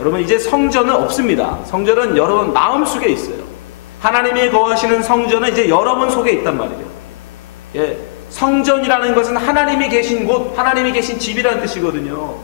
여러분 이제 성전은 없습니다. 성전은 여러분 마음속에 있어요. 하나님이 거하시는 성전은 이제 여러분 속에 있단 말이에요. 예, 성전이라는 것은 하나님이 계신 곳, 하나님이 계신 집이라는 뜻이거든요.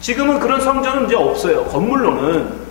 지금은 그런 성전은 이제 없어요. 건물로는.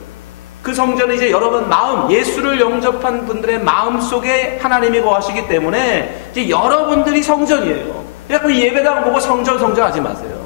그 성전은 이제 여러분 마음, 예수를 영접한 분들의 마음 속에 하나님이 거하시기 때문에 이제 여러분들이 성전이에요. 그 예배당 보고 성전 하지 마세요.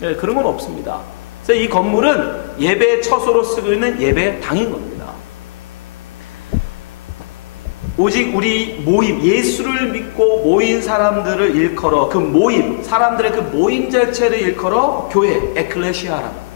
예, 그런 건 없습니다. 그래서 이 건물은 예배 처소로 쓰고 있는 예배당인 겁니다. 오직 우리 모임, 예수를 믿고 모인 사람들을 일컬어 그 모임, 사람들의 그 모임 자체를 일컬어 교회, 에클레시아라는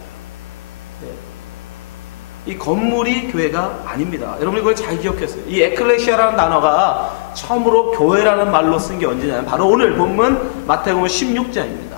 이 건물이 교회가 아닙니다. 여러분 이걸 잘 기억했어요. 이 에클레시아라는 단어가 처음으로 교회라는 말로 쓴 게 언제냐면 바로 오늘 본문 마태복음 16장입니다.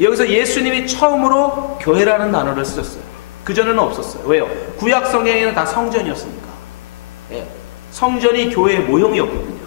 여기서 예수님이 처음으로 교회라는 단어를 쓰셨어요. 그전에는 없었어요. 왜요? 구약 성경에는 다 성전이었으니까. 예, 성전이 교회의 모형이었거든요.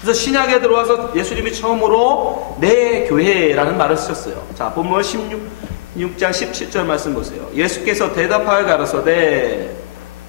그래서 신약에 들어와서 예수님이 처음으로 내 교회라는 말을 쓰셨어요. 자, 본문 16장 17절 말씀 보세요. 예수께서 대답하여 가라사대,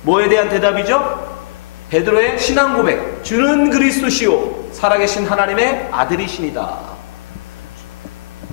뭐에 대한 대답이죠? 베드로의 신앙 고백, 주는 그리스도시요 살아계신 하나님의 아들이시니다.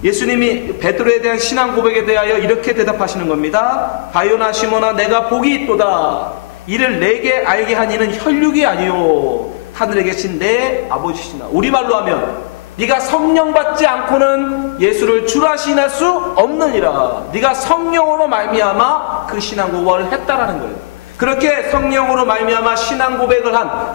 예수님이 베드로에 대한 신앙 고백에 대하여 이렇게 대답하시는 겁니다. 바요나 시몬아, 내가 복이 있도다. 이를 내게 알게 한 이는 혈육이 아니요 하늘에 계신 내 아버지시나. 우리말로 하면 네가 성령 받지 않고는 예수를 주라 시인할 수 없느니라. 네가 성령으로 말미암아 그 신앙 고백을 했다라는 거예요. 그렇게 성령으로 말미암아 신앙 고백을 한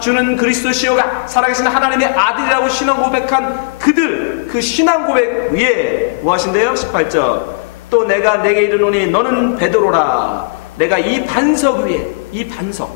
주는 그리스도시요가 살아계신 하나님의 아들이라고 신앙 고백한 그들, 그 신앙 고백 위에 뭐 하신대요? 18절. 또 내가 내게 이르노니 너는 베드로라. 내가 이 반석 위에, 이 반석,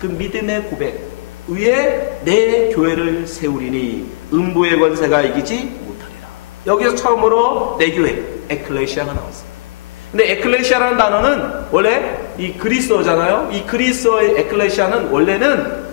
그 믿음의 고백 위에 내 교회를 세우리니 음부의 권세가 이기지 못하리라. 여기서 처음으로 내 교회, 에클레시아가 나왔어요. 근데 에클레시아라는 단어는 원래 이 그리스어잖아요. 이 그리스어의 에클레시아는 원래는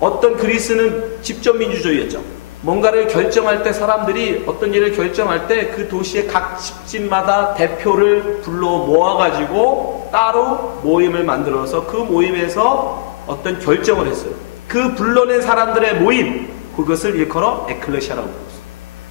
어떤 그리스는 집전민주주의였죠. 뭔가를 결정할 때 사람들이 어떤 일을 결정할 때 그 도시의 각 집집마다 대표를 불러 모아가지고 따로 모임을 만들어서 그 모임에서 어떤 결정을 했어요. 그 불러낸 사람들의 모임, 그것을 일컬어 에클레시아라고 불렀어요.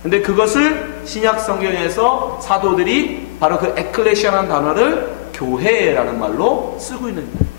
근데 그것을 신약 성경에서 사도들이 바로 그 에클레시아라는 단어를 교회라는 말로 쓰고 있는 거예요.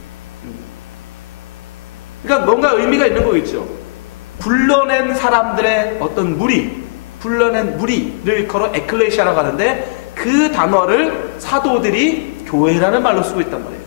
그러니까 뭔가 의미가 있는 거겠죠. 불러낸 사람들의 어떤 무리, 불러낸 무리를 일컬어 에클레시아라고 하는데 그 단어를 사도들이 교회라는 말로 쓰고 있단 말이에요.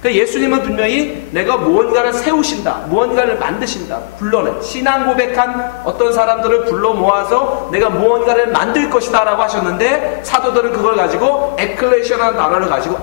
그러니까 예수님은 분명히 내가 무언가를 세우신다, 무언가를 만드신다, 불러낸 신앙 고백한 어떤 사람들을 불러 모아서 내가 무언가를 만들 것이다 라고 하셨는데 사도들은 그걸 가지고 에클레시아라는 단어를 가지고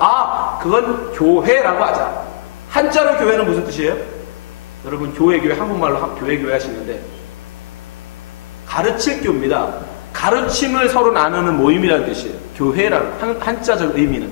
그건 교회라고 하자. 한자로 교회는 무슨 뜻이에요? 여러분 교회 한국말로 교회 하시는데 가르칠 교입니다. 가르침을 서로 나누는 모임이라는 뜻이에요. 교회라는 한자적 의미는,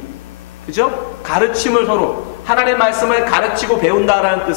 그죠? 가르침을 서로 하나님의 말씀을 가르치고 배운다라는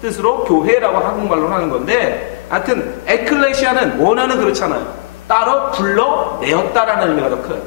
뜻으로 교회라고 한국말로 하는 건데, 하여튼 에클레시아는 원어는 그렇잖아요. 따로 불러내었다라는 의미가 더 커요.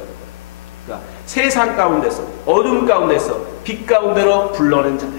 그러니까 세상 가운데서, 어둠 가운데서 빛 가운데로 불러낸 자들.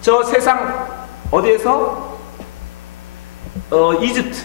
저 세상 어디에서? 이집트,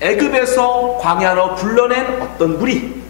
애굽에서 광야로 불러낸 어떤 무리,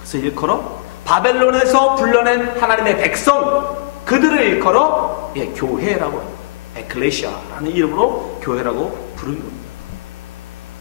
그래서 일컬어 바벨론에서 불러낸 하나님의 백성, 그들을 일컬어 교회라고 해요. 에클레시아라는 이름으로 교회라고 부르는 겁니다.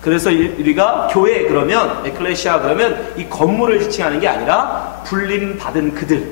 그래서 우리가 교회 그러면, 에클레시아 그러면 이 건물을 지칭하는 게 아니라 불림받은 그들,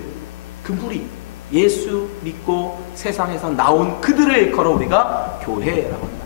그 무리, 예수 믿고 세상에서 나온 그들을 일컬어 우리가 교회라고 합니다.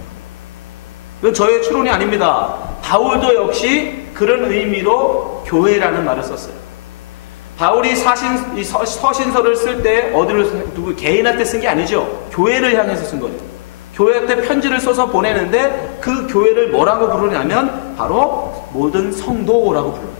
이건 저의 추론이 아닙니다. 바울도 역시 그런 의미로 교회라는 말을 썼어요. 바울이 서신서를 쓸 때 누구 개인한테 쓴 게 아니죠. 교회를 향해서 쓴 거예요. 교회한테 편지를 써서 보내는데 그 교회를 뭐라고 부르냐면 바로 모든 성도라고 불러요.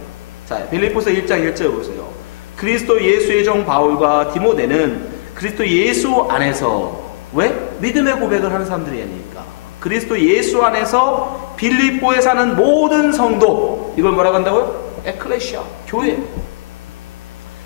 자, 빌립보서 1장 1절 보세요. 그리스도 예수의 종 바울과 디모데는 그리스도 예수 안에서, 왜? 믿음의 고백을 하는 사람들이 아니니까. 그리스도 예수 안에서 빌립보에 사는 모든 성도, 이걸 뭐라고 한다고요? 에클레시아, 교회.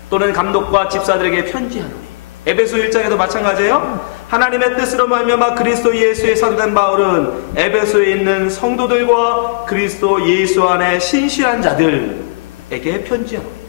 또는 감독과 집사들에게 편지하노니. 에베소 1장에도 마찬가지예요. 하나님의 뜻으로 말미암아 그리스도 예수의 사도된 바울은 에베소에 있는 성도들과 그리스도 예수 안에 신실한 자들에게 편지하노니.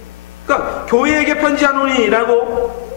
그러니까 교회에게 편지하노니라고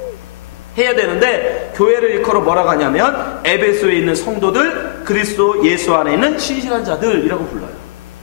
해야 되는데 교회를 일컬어 뭐라고 하냐면 에베소에 있는 성도들, 그리스도 예수 안에 있는 신실한 자들이라고 불러요.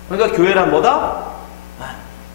그러니까 교회란 뭐다?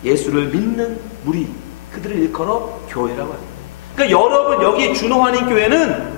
예수를 믿는 무리, 그들을 일컬어 교회라고 합니다. 그러니까 여러분 여기 준호환인 교회는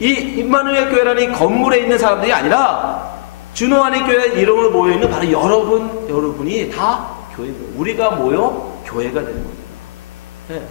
이 임마누엘 교회라는 건물에 있는 사람들이 아니라 준호환인 교회 이름으로 모여있는 바로 여러분이 다 교회입니다. 우리가 모여 교회가 되는 겁니다. 네.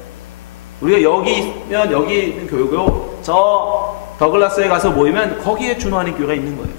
우리가 여기 있으면 여기 있는 교회고요. 저 더글라스에 가서 모이면 거기에 준호환인 교회가 있는 거예요.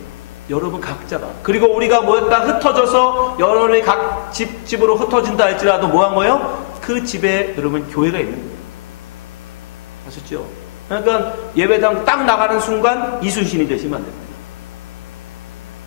여러분 각자가. 그리고 우리가 모였다 흩어져서 여러분이 각 집으로 흩어진다 할지라도 뭐 한 거예요? 그 집에 여러분 교회가 있는 거예요. 아셨죠? 그러니까 예배당 딱 나가는 순간 이순신이 되시면 안 됩니다.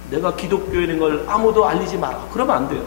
내가 기독교인인 걸 아무도 알리지 마라. 그러면 안 돼요.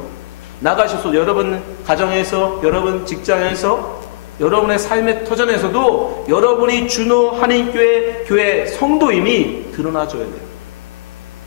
나가셔서 여러분 가정에서, 여러분 직장에서, 여러분의 삶의 터전에서도 여러분이 준호 한인교회 교회 성도임이 드러나줘야 돼요.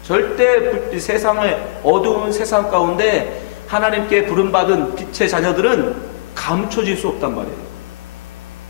절대 세상의 어두운 세상 가운데 하나님께 부름받은 빛의 자녀들은 감춰질 수 없단 말이에요.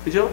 그죠?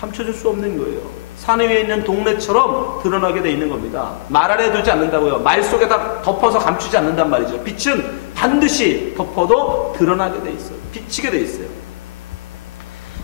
감춰질 수 없는 거예요. 산 위에 있는 동네처럼 드러나게 돼 있는 겁니다. 말 아래 두지 않는다고요. 말 속에다 덮어서 감추지 않는단 말이죠. 빛은 반드시 덮어도 드러나게 돼 있어요. 비치게 돼 있어요.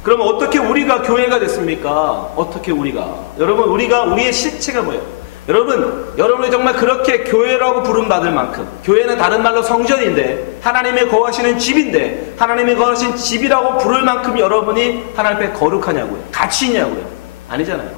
그럼 어떻게 우리가 교회가 됐습니까? 어떻게 우리가? 여러분 우리의 실체가 뭐예요? 여러분이 정말 그렇게 교회라고 부름받을 만큼, 교회는 다른 말로 성전인데 하나님의 거하시는 집인데 하나님의 거하신 집이라고 부를 만큼 여러분이 하나님 앞에 거룩하냐고요? 가치 있냐고요? 아니잖아요.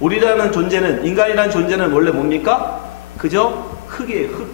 우리라는 존재는, 인간이라는 존재는 원래 뭡니까? 그저 흙이에요. 흙.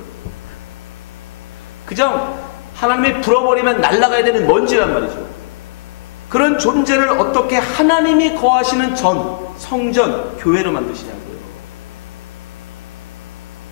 그저 하나님이 불어버리면 날아가야 되는 먼지란 말이죠. 그런 존재를 어떻게 하나님이 거하시는 성전, 교회로 만드시냐고요.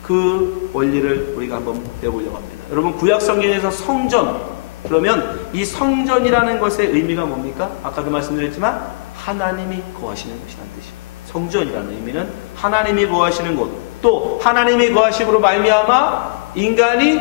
그 원리를 우리가 한번 배워보려고 합니다. 여러분 구약 성경에서 성전, 그러면 이 성전이라는 것의 의미가 뭡니까? 아까도 말씀드렸지만 하나님이 거하시는 곳이라는 뜻이에요. 성전이라는 의미는 하나님이 거하시는 곳, 또 하나님이 거하심으로 말미암아 인간이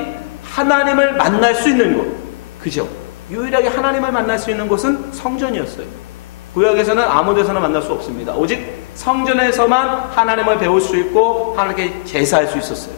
하나님을 만날 수 있는 곳, 그죠? 유일하게 하나님을 만날 수 있는 곳은 성전이었어요. 구약에서는 아무 데서나 만날 수 없습니다. 오직 성전에서만 하나님을 배울 수 있고 하나님께 제사할 수 있었어요.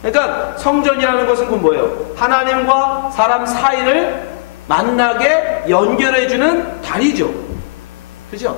그러니까 성전이라는 것은 그 뭐예요? 하나님과 사람 사이를 만나게 연결해주는 다리죠. 그죠?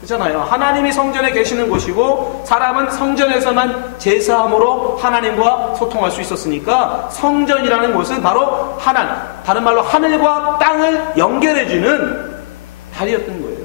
그렇잖아요. 하나님이 성전에 계시는 곳이고 사람은 성전에서만 제사함으로 하나님과 소통할 수 있었으니까 성전이라는 곳은 바로 다른 말로 하늘과 땅을 연결해주는 다리였던 거예요.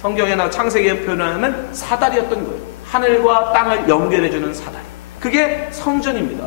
성경에나 창세기에 표현하면 사다리였던 거예요. 하늘과 땅을 연결해주는 사다리. 그게 성전입니다.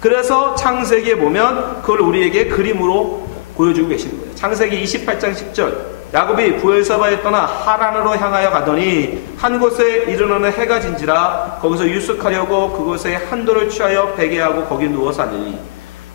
그래서 창세기에 보면 그걸 우리에게 그림으로 보여주고 계시는 거예요. 창세기 28장 10절. 야곱이 부엘사바에 떠나 하란으로 향하여 가더니 한 곳에 이르러는 해가 진지라 거기서 유숙하려고 그곳에 한도를 취하여 베개하고 거기 누워 사느니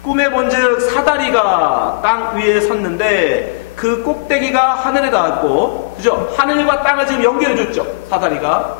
꿈에 본즉 사다리가 땅 위에 섰는데 그 꼭대기가 하늘에 닿았고, 그죠? 하늘과 땅을 지금 연결해 줬죠, 사다리가.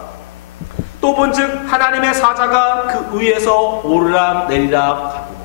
또 본즉 하나님의 사자가 그 위에서 오르락 내리락 하고.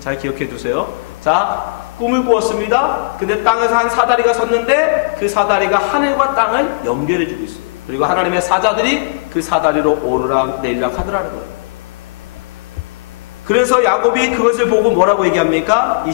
잘 기억해 두세요. 자, 꿈을 꾸었습니다. 근데 땅에서 한 사다리가 섰는데 그 사다리가 하늘과 땅을 연결해 주고 있어요. 그리고 하나님의 사자들이 그 사다리로 오르락 내리락 하더라는 거예요. 그래서 야곱이 그것을 보고 뭐라고 얘기합니까?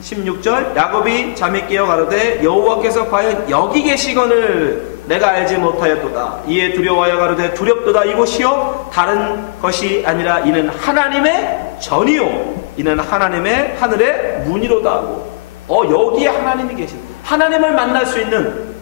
16절. 야곱이 잠이 깨어 가로되 여호와께서 과연 여기 계시거늘 내가 알지 못하였도다. 이에 두려워하여 가로되 두렵도다. 이곳이요 다른 것이 아니라 이는 하나님의 전이요 이는 하나님의 하늘의 문이로다 하고, 여기에 하나님이 계신, 하나님을 만날 수 있는,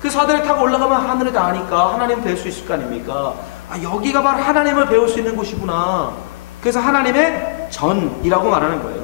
그 사다리 타고 올라가면 하늘에 닿으니까 하나님 뵐 수 있을 거 아닙니까? 여기가 바로 하나님을 배울 수 있는 곳이구나. 그래서 하나님의 전이라고 말하는 거예요.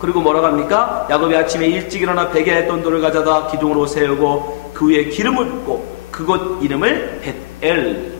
그리고 뭐라고 합니까? 야곱이 아침에 일찍 일어나 베개했던 돌을 가져다 기둥으로 세우고 그 위에 기름을 붓고 그곳 이름을 벳엘.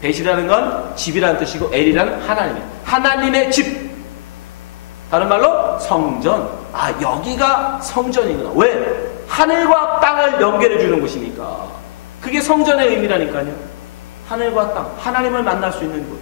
벳이라는 건 집이라는 뜻이고 엘이란 하나님의 집. 다른 말로 성전. 여기가 성전이구나. 왜? 하늘과 땅을 연결해 주는 곳이니까. 그게 성전의 의미라니까요. 하늘과 땅, 하나님을 만날 수 있는 곳.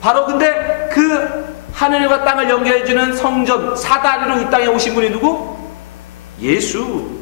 바로 근데 그 하늘과 땅을 연결해주는 성전, 사다리로 이 땅에 오신 분이 누구? 예수.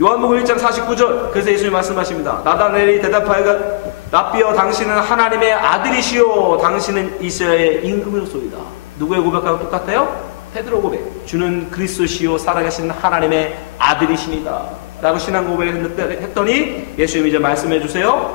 요한복음 1장 49절. 그래서 예수님이 말씀하십니다. 나다나엘이 대답하여 라삐여 당신은 하나님의 아들이시오 당신은 이스라엘의 임금이로소이다. 누구의 고백하고 똑같아요? 베드로 고백. 주는 그리스도시요 살아계신 하나님의 아들이십니다 라고 신앙 고백을 했더니 예수님이 이제 말씀해 주세요.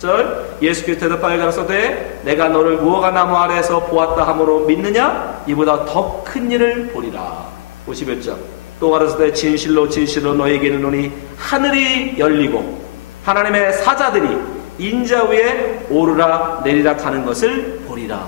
50절. 예수께서 대답하여 가라사대 내가 너를 무화과 나무 아래에서 보았다 함으로 믿느냐? 이보다 더 큰 일을 보리라. 51절. 또 가라사대 진실로 진실로 너에게 이르노니 하늘이 열리고 하나님의 사자들이 인자 위에 오르락 내리락 하는 것을 보리라.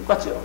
똑같죠?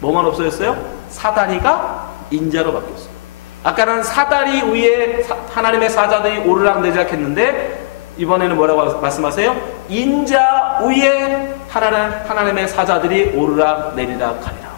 뭐만 없어졌어요? 사다리가 인자로 바뀌었어요. 아까는 사다리 위에 하나님의 사자들이 오르락 내리락 했는데 이번에는 뭐라고 말씀하세요? 인자 위에 하나님의 사자들이 오르락 내리락 하리라.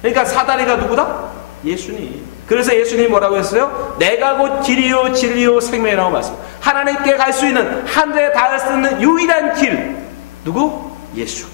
그러니까 사다리가 누구다? 예수님. 그래서 예수님이 뭐라고 했어요? 내가 곧 길이요 진리요 생명이라고 말씀. 하나님께 갈 수 있는, 하늘에 닿을 수 있는 유일한 길. 누구? 예수.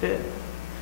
네.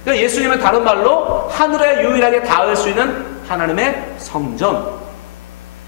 그러니까 예수님은 다른 말로 하늘에 유일하게 닿을 수 있는 하나님의 성전.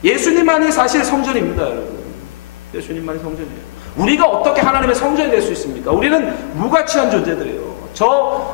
예수님만이 사실 성전입니다, 여러분. 예수님만이 성전이에요. 우리가 어떻게 하나님의 성전이 될 수 있습니까? 우리는 무가치한 존재들이에요. 저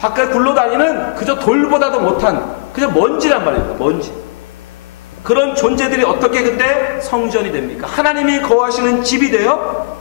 밖에 굴러다니는 그저 돌보다도 못한 그저 먼지란 말입니다. 먼지. 그런 존재들이 어떻게 근데 성전이 됩니까? 하나님이 거하시는 집이 돼요?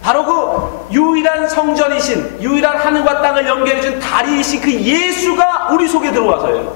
바로 그 유일한 성전이신, 유일한 하늘과 땅을 연결해준 다리이신 그 예수가 우리 속에 들어와서요.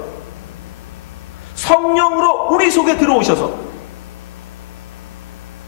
성령으로 우리 속에 들어오셔서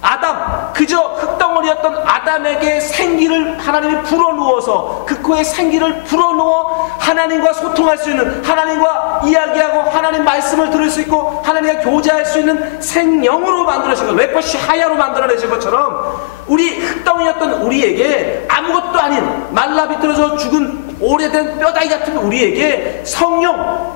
아담, 그저 흙덩어리였던 아담에게 생기를 하나님이 불어넣어서 그 코에 생기를 불어넣어 하나님과 소통할 수 있는, 하나님과 이야기하고 하나님 말씀을 들을 수 있고 하나님과 교제할 수 있는 생명으로 만들어진 것, 레퍼시 하야로 만들어내신 것처럼 우리 흙덩이였던 우리에게 아무것도 아닌 말라 비틀어져 죽은 오래된 뼈다귀 같은 우리에게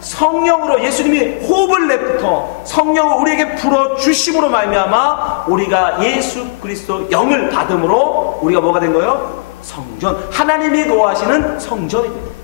성령으로 예수님이 호흡을 내부터 성령을 우리에게 불어주심으로 말미암아 우리가 예수 그리스도 영을 받음으로 우리가 뭐가 된 거예요? 성전. 하나님이 거하시는 성전이 됩니다.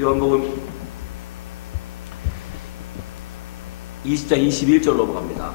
요한복음 20장 21절로 넘어갑니다.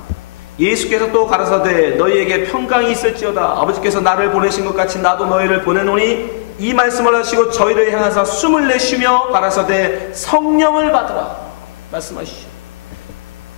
예수께서 또 가라사대 너희에게 평강이 있을지어다. 아버지께서 나를 보내신 것 같이 나도 너희를 보내노니 이 말씀을 하시고 저희를 향하사 숨을 내쉬며 가라사대 성령을 받으라 말씀하시죠.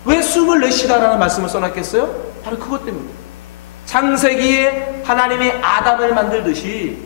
왜 숨을 내쉬라라는 말씀을 써놨겠어요? 바로 그것 때문입니다. 창세기에 하나님이 아담을 만들듯이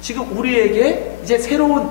지금 우리에게 이제 새로운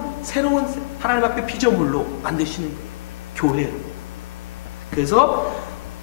하나님 앞에 피조물로 만드시는 거예요. 교회로. 그래서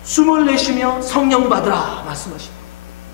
숨을 내쉬며 성령 받으라 말씀하십니다.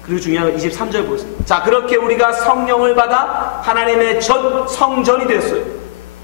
그리고 중요한 건 23절 보세요. 자, 그렇게 우리가 성령을 받아 하나님의 전 성전이 됐어요.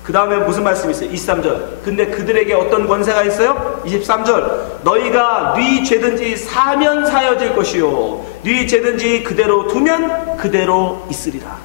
그 다음에 무슨 말씀이 있어요? 23절. 근데 그들에게 어떤 권세가 있어요? 23절. 너희가 네 죄든지 사면 사여질 것이요 네 죄든지 그대로 두면 그대로 있으리라.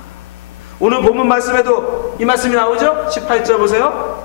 오늘 본문 말씀에도 이 말씀이 나오죠? 18절 보세요.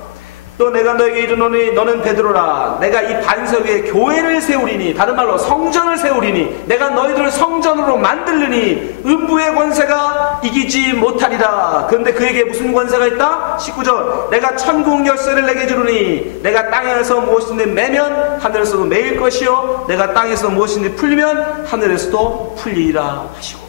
또 내가 너에게 이르노니 너는 베드로라. 내가 이 반석 위에 교회를 세우리니, 다른 말로 성전을 세우리니, 내가 너희들을 성전으로 만들리니 음부의 권세가 이기지 못하리라. 그런데 그에게 무슨 권세가 있다? 19절. 내가 천국 열쇠를 내게 주르니 내가 땅에서 무엇이든지 매면 하늘에서도 매일 것이요 내가 땅에서 무엇이든지 풀리면 하늘에서도 풀리리라 하시고.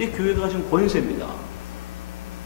이 교회가 가진 권세입니다.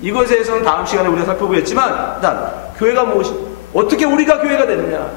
이것에 대해서는 다음 시간에 우리가 살펴보겠지만, 일단 교회가 무엇이, 어떻게 우리가 교회가 되느냐,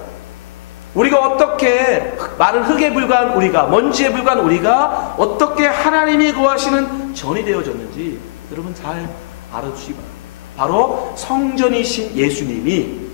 우리가 어떻게 마른 흙에 불과한 우리가, 먼지에 불과한 우리가 어떻게 하나님이 거하시는 전이 되어졌는지 여러분 잘 알아두시기 바랍니다. 바로 성전이신 예수님이,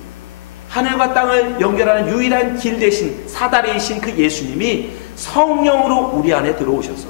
하늘과 땅을 연결하는 유일한 길 대신 사다리이신 그 예수님이 성령으로 우리 안에 들어오셔서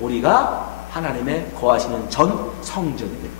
우리가 하나님의 거하시는 전 성전이 됩니다.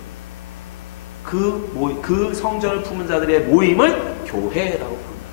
그 성전을 품은 자들의 모임을 교회라고 부릅니다.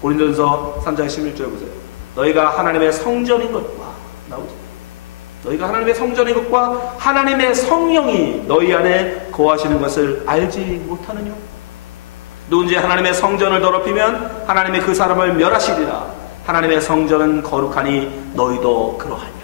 고린도전서 3장 16절 보세요. 너희가 하나님의 성전인 것과, 나오죠? 너희가 하나님의 성전인 것과 하나님의 성령이 너희 안에 거하시는 것을 알지 못하느냐? 누군지 하나님의 성전을 더럽히면 하나님의 그 사람을 멸하시리라. 하나님의 성전은 거룩하니 너희도 그러하냐.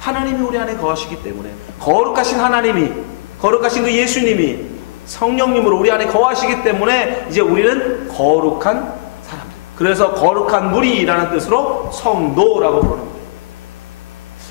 하나님이 우리 안에 거하시기 때문에, 거룩하신 하나님이, 거룩하신 그 예수님이 성령님으로 우리 안에 거하시기 때문에 이제 우리는 거룩한 사람들. 그래서 거룩한 무리라는 뜻으로 성도라고 부르는 거예요.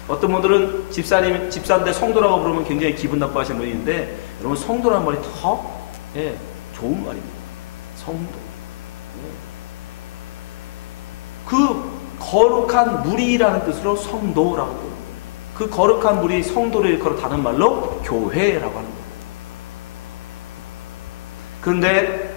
어떤 분들은 집사인데 성도라고 부르면 굉장히 기분 나빠하시는 분이 있는데, 여러분 성도라는 말이 더 좋은 말입니다. 성도. 그 거룩한 무리라는 뜻으로 성도라고 부르는 거예요. 그 거룩한 무리, 성도를 일컬어 다른 말로 교회라고 하는 거예요. 그런데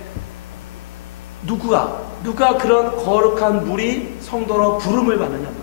누가 그런 거룩한 무리, 성도로 부름을 받느냐 말이에요.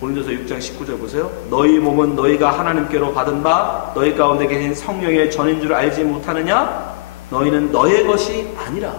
고린도서 6장 19절 보세요. 너희 몸은 너희가 하나님께로 받은 바 너희 가운데 계신 성령의 전인 줄 알지 못하느냐? 너희는 너의 것이 아니라.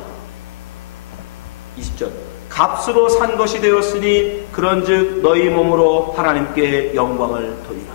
20절. 값으로 산 것이 되었으니 그런즉 너희 몸으로 하나님께 영광을 돌리라.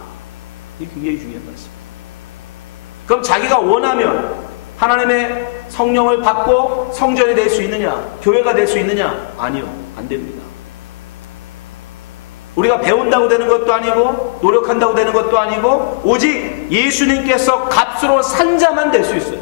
이게 굉장히 중요한 말씀입니다. 그럼 자기가 원하면 하나님의 성령을 받고 성전이 될 수 있느냐? 교회가 될 수 있느냐? 아니요, 안 됩니다. 우리가 배운다고 되는 것도 아니고 노력한다고 되는 것도 아니고 오직 예수님께서 값으로 산 자만 될 수 있어요.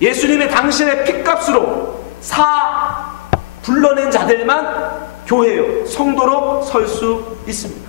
예수님의 당신의 핏값으로 불러낸 자들만 교회요, 성도로 설 수 있습니다.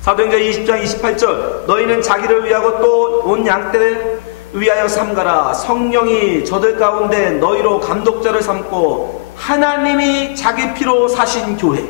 사도행전 20장 28절 너희는 자기를 위하고 또 온 양떼를 위하여 삼가라. 성령이 저들 가운데 너희로 감독자를 삼고 하나님이 자기 피로 사신 교회.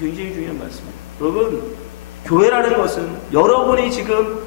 굉장히 중요한 말씀입니다. 여러분, 교회라는 것은 여러분이 지금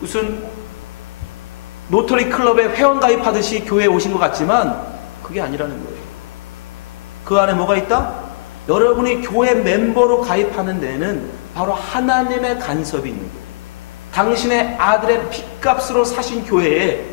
무슨 로터리 클럽에 회원 가입하듯이 교회에 오신 것 같지만 그게 아니라는 거예요. 그 안에 뭐가 있다? 여러분이 교회 멤버로 가입하는 데에는 바로 하나님의 간섭이 있는 거예요. 당신의 아들의 핏값으로 사신 교회에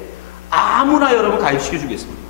아무나 여러분 가입시켜 주겠습니까?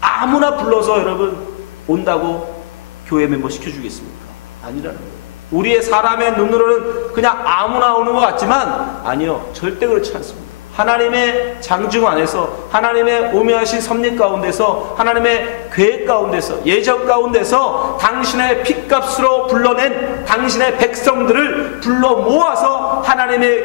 아무나 불러서 여러분 온다고 교회 멤버 시켜주겠습니까? 아니라는 거예요. 우리의 사람의 눈으로는 그냥 아무나 오는 것 같지만 아니요, 절대 그렇지 않습니다. 하나님의 장중 안에서, 하나님의 오묘하신 섭리 가운데서, 하나님의 계획 가운데서, 예정 가운데서 당신의 핏값으로 불러낸 당신의 백성들을 불러 모아서 하나님의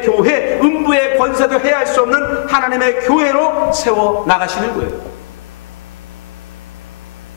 교회, 음부의 권세도 해할 수 없는 하나님의 교회로 세워 나가시는 거예요.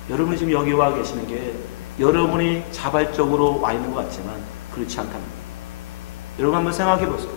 여러분이 지금 여기 와 계시는 게 여러분이 자발적으로 와 있는 것 같지만 그렇지 않다는 거예요. 여러분 한번 생각해 보세요.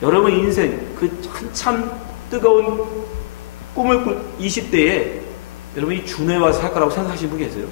여러분 인생 그 한참 뜨거운 꿈을 20대에 여러분이 준호에 와서 살 거라고 생각하시는 분 계세요?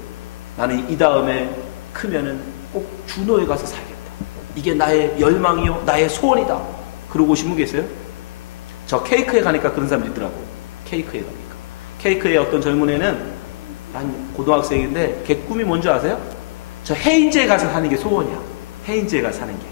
나는 이 다음에 크면은 꼭 준호에 가서 살겠다. 이게 나의 열망이요, 나의 소원이다. 그러고 오신 분 계세요? 저 케이크에 가니까 그런 사람이 있더라고요. 케이크에 가니까. 케이크에 어떤 젊은 애는 한 고등학생인데 걔 꿈이 뭔지 아세요? 저 해인제에 가서 사는 게 소원이야. 해인제에 가서 사는 게.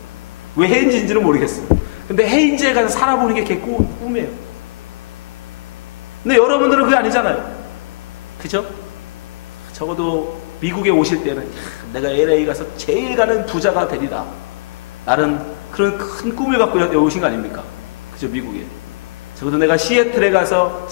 왜 해인제인지는 모르겠어요. 근데 해인제에 가서 살아보는 게 걔 꿈이에요. 근데 여러분들은 그게 아니잖아요. 그죠? 적어도 미국에 오실 때는 내가 LA 가서 제일 가는 부자가 되리라. 나는 그런 큰 꿈을 갖고 여기 오신 거 아닙니까? 그죠? 미국에. 적어도 내가 시애틀에 가서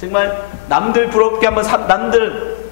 정말 남들 부럽게 한번 남들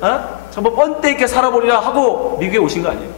정말 뻔때 있게 살아보리라 하고 미국에 오신 거 아니에요.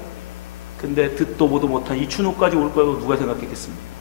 근데 듣도 보도 못한 이 준호까지 올 거라고 누가 생각했겠습니까?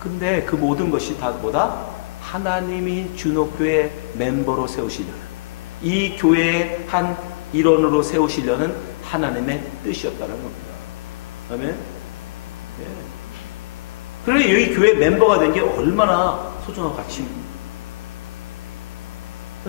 근데 그 모든 것이 다 뭐다? 하나님이 준호교회 멤버로 세우시려는, 이 교회의 한 일원으로 세우시려는 하나님의 뜻이었다는 겁니다. 아멘? 네. 그러니 여기 교회 멤버가 된 게 얼마나 소중한 가치입니다.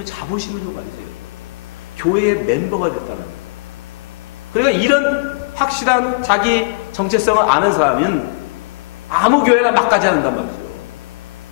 자부심을 좀 가지세요. 교회의 멤버가 됐다는 거예요. 그러니까 이런 확실한 자기 정체성을 아는 사람은 아무 교회나 막 가지 않는단 말이죠.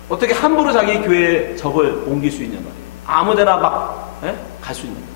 어떻게 함부로 자기 교회에 적을 옮길 수 있냔 말이에요. 아무 데나 막 갈 수 있는 거예요.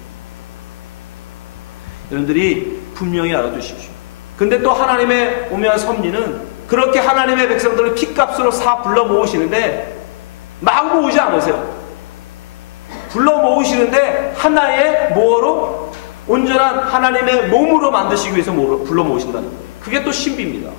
여러분들이 분명히 알아두십시오. 근데 또 하나님의 오묘한 섭리는 그렇게 하나님의 백성들을 핏값으로 불러 모으시는데 막 모으지 않으세요. 불러 모으시는데 하나의 뭐로? 온전한 하나님의 몸으로 만드시기 위해서 불러 모으신다는 거예요. 그게 또 신비입니다.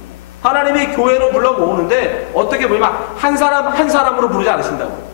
하나님의 교회로 불러 모으는데 어떻게 보면 한 사람 한 사람으로 부르지 않으신다고.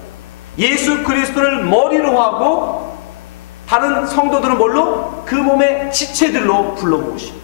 예수 그리스도를 머리로 하고 다른 성도들은 뭘로? 그 몸의 지체들로 불러 모으시고.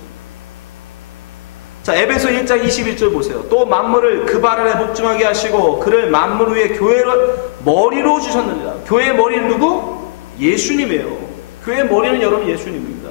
자, 에베소 1장 21절 보세요. 또 만물을 그 발 아래 복종하게 하시고 그를 만물 위에 교회를 머리로 주셨느니라. 교회의 머리는 누구? 예수님이에요. 교회의 머리는 여러분 예수님입니다.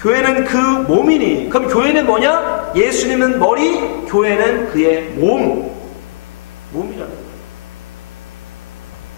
교회는 그 몸이니, 그럼 교회는 뭐냐? 예수님은 머리, 교회는 그의 몸이라는 거예요.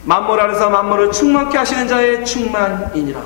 만물 안에서 만물을 충만케 하시는 자의 충만이니라.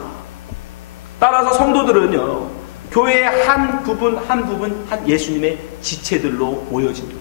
따라서 성도들은요, 교회의 한 부분 한 예수님의 지체들로 모여집니다.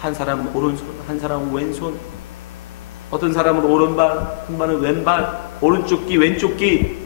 한 사람은 오른손, 한 사람은 왼손, 어떤 사람은 오른발, 한 사람은 왼발, 오른쪽 귀, 왼쪽 귀,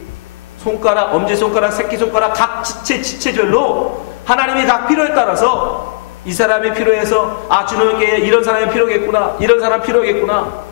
손가락, 엄지손가락, 새끼손가락, 각 지체별로 하나님이 각 필요에 따라서 이 사람이 필요해서 주님께 이런 사람이 필요하겠구나, 이런 사람 필요하겠구나.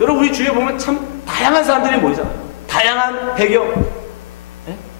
여러분, 우리 주위에 보면 참 다양한 사람들이 모이잖아요. 다양한 배경,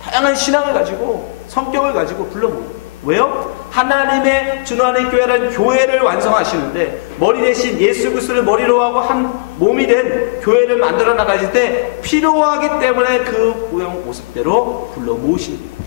다양한 신앙을 가지고 성격을 가지고 불러 모여요. 왜요? 하나님의 주노하는 교회라는 교회를 완성하시는데 머리 대신 예수 그리스도를 머리로 하고 한 몸이 된 교회를 만들어 나가실 때 필요하기 때문에 그 모형 모습대로 불러 모으십니다.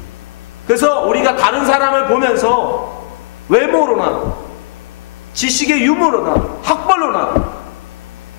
그래서 우리가 다른 사람을 보면서 외모로나 지식의 유무로나 학벌로나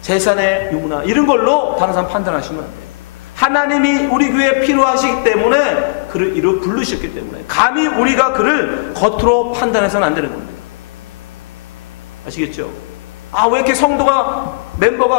재산의 유무나 이런 걸로 다른 사람 판단하시면 안 돼요. 하나님이 우리 교회에 필요하시기 때문에 그를 이로 부르셨기 때문에 감히 우리가 그를 겉으로 판단해서는 안 되는 겁니다. 아시겠죠? 왜 이렇게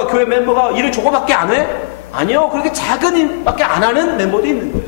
교회 멤버가 일을 저거밖에 안 해? 아니요, 그렇게 작은 일밖에 안 하는 멤버도 있는 거예요.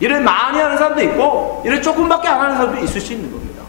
일을 많이 하는 사람도 있고 일을 조금밖에 안 하는 사람도 있을 수 있는 겁니다.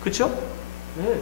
그렇죠? 네.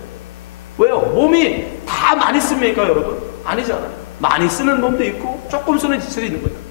왜요? 몸이 다 많이 씁니까, 여러분? 아니잖아요. 많이 쓰는 몸도 있고 조금 쓰는 지체도 있는 거예요.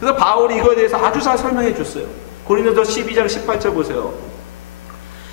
그래서 바울이 이거에 대해서 아주 잘 설명해 줬어요. 고린도서 12장 18절 보세요.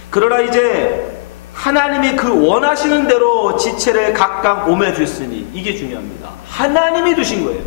그러나 이제 하나님이 그 원하시는 대로 지체를 각각 몸에 주셨으니, 이게 중요합니다. 하나님이 두신 거예요.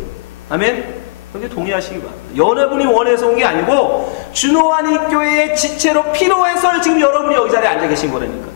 아멘? 그렇게 동의하시기 바랍니다. 여러분이 원해서 온 게 아니고 주노하니 교회의 지체로 필요해서 지금 여러분이 여기 자리에 앉아 계신 거라니까.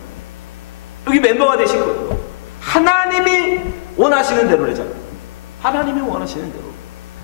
여기 멤버가 되신 거예요. 하나님이 원하시는 대로래잖아요. 하나님이 원하시는 대로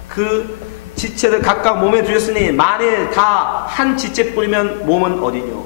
그 지체를 각각 몸에 두셨으니 만일 다 한 지체뿐이면 몸은 어디뇨?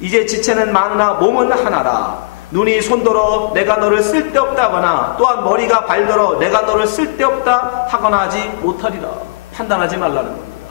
이제 지체는 많으나 몸은 하나라. 눈이 손더러 내가 너를 쓸데없다 하거나 또한 머리가 발더러 내가 너를 쓸데없다 하거나 하지 못하리라. 판단하지 말라는 겁니다.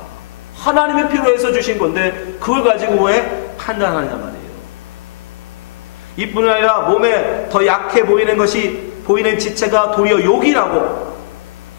하나님의 필요해서 주신 건데 그걸 가지고 왜 판단하느냐 말이에요. 이뿐 아니라 몸에 더 약해 보이는 지체가 도리어 욕이라고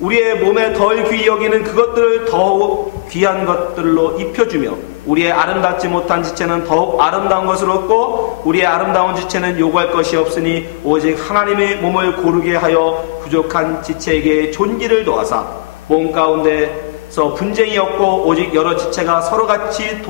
우리의 몸에 덜 귀히 여기는 그것들을 더욱 귀한 것들로 입혀주며 우리의 아름답지 못한 지체는 더욱 아름다운 것을 얻고 우리의 아름다운 지체는 요구할 것이 없으니 오직 하나님의 몸을 고르게 하여 부족한 지체에게 존귀를 더하사 몸 가운데서 분쟁이 없고 오직 여러 지체가 서로같이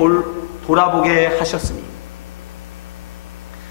돌아보게 하셨으니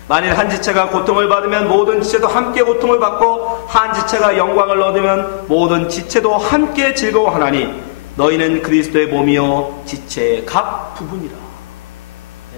만일 한 지체가 고통을 받으면 모든 지체도 함께 고통을 받고 한 지체가 영광을 얻으면 모든 지체도 함께 즐거워하나니 너희는 그리스도의 몸이요 지체의 각 부분이라.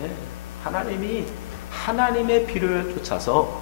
네, 하나님이 하나님의 필요를 쫓아서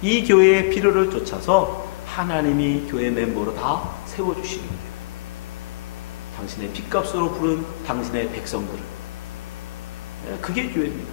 이 교회의 필요를 쫓아서 하나님이 교회 멤버로 다 세워주시는 거예요. 당신의 핏값으로 부른 당신의 백성들을. 네, 그게 교회입니다.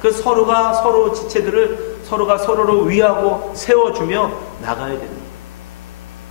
그 서로가 서로 지체들을 서로가 서로를 위하고 세워주며 나가야 됩니다.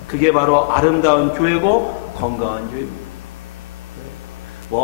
그게 바로 아름다운 교회고 건강한 교회입니다.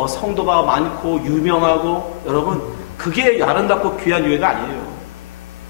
성도가 많고 유명하고 여러분 그게 아름답고 귀한 교회가 아니에요.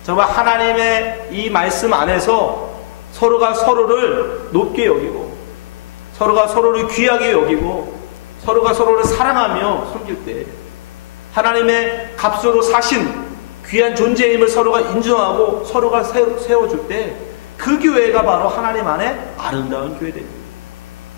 정말 하나님의 이 말씀 안에서 서로가 서로를 높게 여기고 서로가 서로를 귀하게 여기고 서로가 서로를 사랑하며 섬길 때 하나님의 값으로 사신 귀한 존재임을 서로가 인정하고 서로가 세워줄 때 그 교회가 바로 하나님 안에 아름다운 교회 됩니다.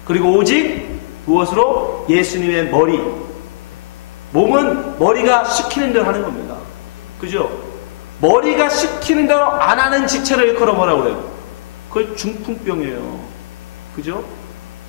그리고 오직 무엇으로? 예수님의 머리. 몸은 머리가 시키는 대로 하는 겁니다. 그죠? 머리가 시키는 대로 안 하는 지체를 일컬어 뭐라고 그래요? 그걸 중풍병이에요. 그죠?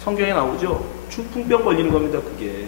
성경에 나오죠? 중풍병 걸리는 겁니다. 그게.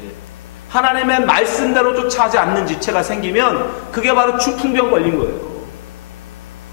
하나님의 말씀대로 쫓아하지 않는 지체가 생기면 그게 바로 중풍병 걸린 거예요.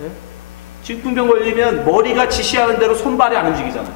네? 중풍병 걸리면 머리가 지시하는 대로 손발이 안 움직이잖아요.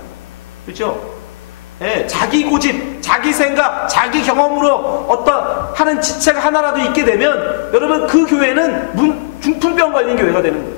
그렇죠? 예, 자기 고집, 자기 생각, 자기 경험으로 어떤 하는 지체가 하나라도 있게 되면 여러분 그 교회는 중풍병 걸린 교회가 되는 거예요.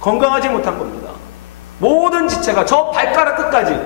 건강하지 못한 겁니다. 모든 지체가 저 발가락 끝까지,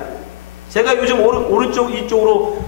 제가 요즘 오른쪽 이쪽으로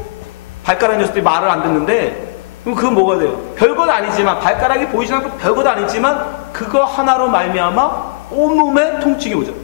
발가락 녀석들이 말을 안 듣는데 그럼 그건 뭐가 돼요? 별것 아니지만, 발가락이 보이지 않고 별것 아니지만 그거 하나로 말미암아 온몸에 통증이 오죠.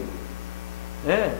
예.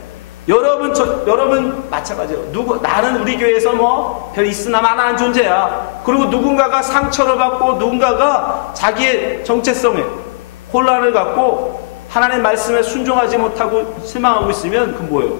여러분 마찬가지예요. 나는 우리 교회에서 뭐 별 있으나 마나한 존재야. 그리고 누군가가 상처를 받고 누군가가 자기의 정체성에 혼란을 갖고 하나님의 말씀에 순종하지 못하고 실망하고 있으면 그건 뭐예요?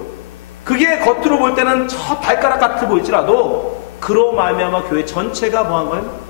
그게 겉으로 볼 때는 저 발가락 같아 보일지라도 그로 말미암아 교회 전체가 뭐한 거예요?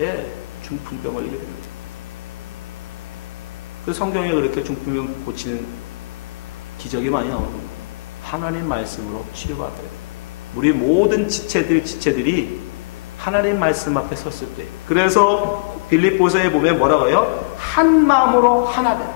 예, 중풍병 걸리게 됩니다. 그 성경에 그렇게 중풍병 고치는 기적이 많이 나오는 겁니다. 하나님 말씀으로 치료받아요. 우리 모든 지체들이 하나님 말씀 앞에 섰을 때, 그래서 빌립보서에 보면 뭐라고 해요? 한 마음으로 하나 되라.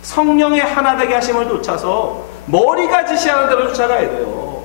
성령의 하나 되게 하심을 쫓아서 머리가 지시하는 대로 쫓아가야 돼요.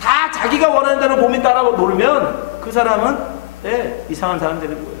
다 자기가 원하는 대로 몸이 따라 노르면 그 사람은 이상한 사람 되는 거예요.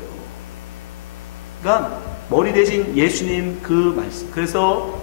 그러니까 머리 대신 예수님 그 말씀, 그래서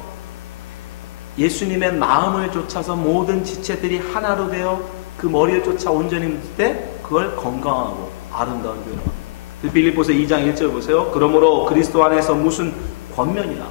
예수님의 마음을 쫓아서 모든 지체들이 하나로 되어 그 머리를 쫓아 온전히 묻을 때 그걸 건강하고 아름다운 교회로 합니다. 빌립보서 2장 1절 보세요. 그러므로 그리스도 안에서 무슨 권면이나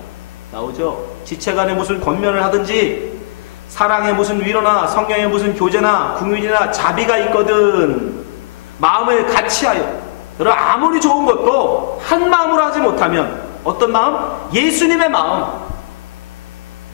나오죠. 지체 간에 무슨 권면을 하든지 사랑에 무슨 위로나 성령에 무슨 교제나 궁율이나 자비가 있거든 마음을 같이하여. 여러분 아무리 좋은 것도 한 마음으로 하지 못하면 어떤 마음? 예수님의 마음.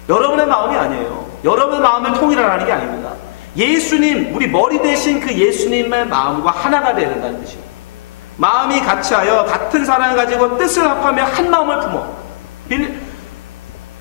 여러분의 마음이 아니에요. 여러분의 마음을 통일하라는 게 아닙니다. 예수님, 우리 머리 대신 그 예수님의 마음과 하나가 되어야 된다는 뜻이에요. 마음이 같이하여 같은 사랑을 가지고 뜻을 합하며 한 마음을 품어.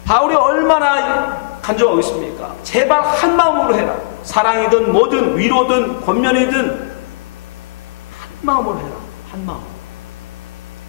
바울이 얼마나 간절하고 있습니까? 제발 한 마음으로 해라. 사랑이든 뭐든 위로든 권면이든 한 마음으로 해라. 한 마음.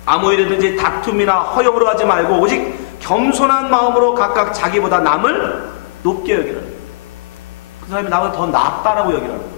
아무 일이든지 다툼이나 허용으로 하지 말고 오직 겸손한 마음으로 각각 자기보다 남을 높게 여기라는, 그 사람이 나보다 더 낫다라고 여기라는 거예요.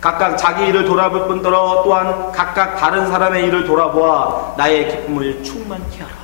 각각 자기 일을 돌아볼 뿐더러 또한 각각 다른 사람의 일을 돌아보아 나의 기쁨을 충만케 하라.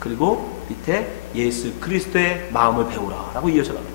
그리고 밑에 예수 그리스도의 마음을 배우라 라고 이어져 나가죠.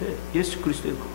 네, 예수 그리스도의 마음,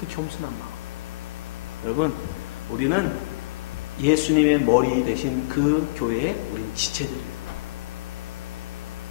그 겸손한 마음. 여러분 우리는 예수님의 머리 대신 그 교회의 우리 지체들이에요.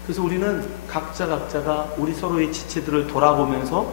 그래서 우리는 각자가 우리 서로의 지체들을 돌아보면서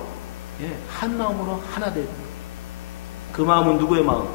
한 마음으로 하나 되는 거예요. 그 마음은 누구의 마음?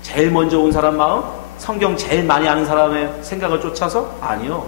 제일 먼저 온 사람 마음? 성경 제일 많이 아는 사람의 생각을 쫓아서? 아니요.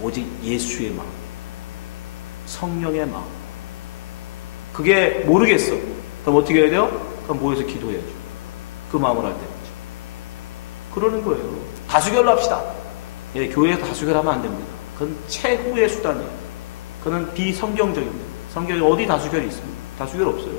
오직 예수의 마음. 성령의 마음. 그게 모르겠어. 그럼 어떻게 해야 돼요? 그럼 모여서 기도해야죠. 그 마음을 할 때. 그러는 거예요. 다수결로 합시다. 교회에서 다수결하면 안 됩니다. 그건 최후의 수단이에요. 그건 비성경적입니다. 성경에 어디 다수결이 있습니까? 다수결 없어요.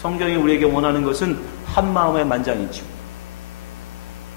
성경이 우리에게 원하는 것은 한 마음의 만장일치입니다.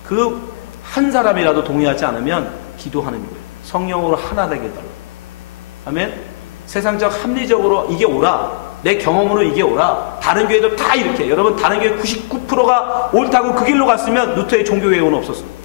그 한 사람이라도 동의하지 않으면 기도하는 거예요. 성령으로 하나 되게 해달라. 아멘. 세상적 합리적으로 이게 옳아, 내 경험으로 이게 옳아, 다른 교회들 다 이렇게. 여러분 다른 교회 99%가 옳다고 그 길로 갔으면 루터의 종교개혁은 없었어요.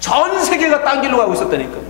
전 세계가 딴 길로 가고 있었다니까요.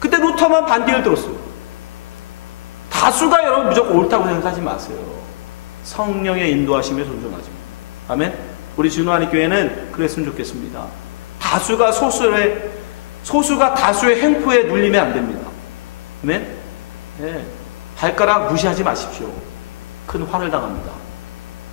그때 루터만 반대를 들었어요. 다수가 여러분 무조건 옳다고 생각하지 마세요. 성령의 인도하심에 존중하지. 아멘. 우리 진호하니 교회는 그랬으면 좋겠습니다. 다수가 다수의 행포에 눌리면 안 됩니다. 아멘. 발가락 무시하지 마십시오. 큰 화를 당합니다.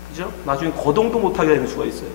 그죠? 나중에 거동도 못하게 되는 수가 있어요.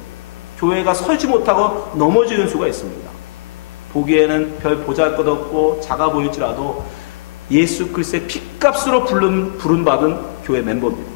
교회가 설지 못하고 넘어지는 수가 있습니다. 보기에는 별 보잘것없고 작아 보일지라도 예수 그리스도의 핏값으로 부름받은 교회 멤버입니다.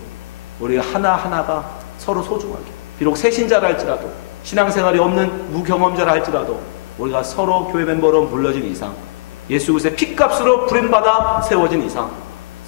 우리가 하나하나가 서로 소중하게, 비록 새신자라 할지라도 신앙생활이 없는 무경험자라 할지라도 우리가 서로 교회 멤버로 불러진 이상, 예수 그리스도의 핏값으로 부름받아 세워진 이상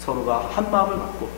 서로가 한 마음을 갖고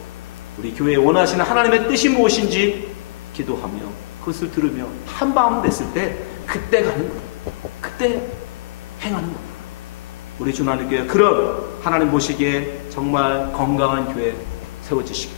우리 교회에 원하시는 하나님의 뜻이 무엇인지 기도하며 그것을 들으며 한 마음 냈을 때 그때 가는 거예요. 그때 행하는 겁니다. 우리 주나님 교회 그런 하나님 보시기에 정말 건강한 교회 세워지시길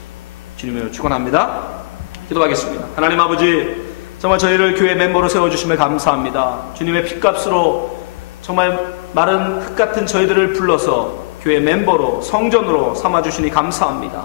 주님을 축원합니다. 기도하겠습니다. 하나님 아버지, 정말 저희를 교회 멤버로 세워주심에 감사합니다. 주님의 핏값으로 정말 마른 흙 같은 저희들을 불러서 교회 멤버로 성전으로 삼아주시니 감사합니다.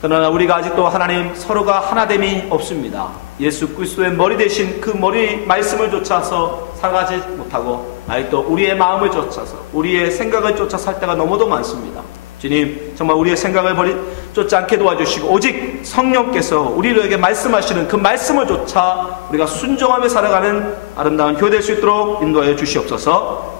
그러나 우리가 아직도 하나님 서로가 하나됨이 없습니다. 예수 그리스도의 머리 대신 그 머리 말씀을 쫓아서 살아가지 못하고 아직도 우리의 마음을 쫓아서 우리의 생각을 쫓아 살 때가 너무도 많습니다. 주님, 정말 우리의 생각을 쫓지 않게 도와주시고 오직 성령께서 우리에게 말씀하시는 그 말씀을 쫓아 우리가 순종하며 살아가는 아름다운 교회 될 수 있도록 인도하여 주시옵소서.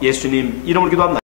예수님 이름으로 기도합니다.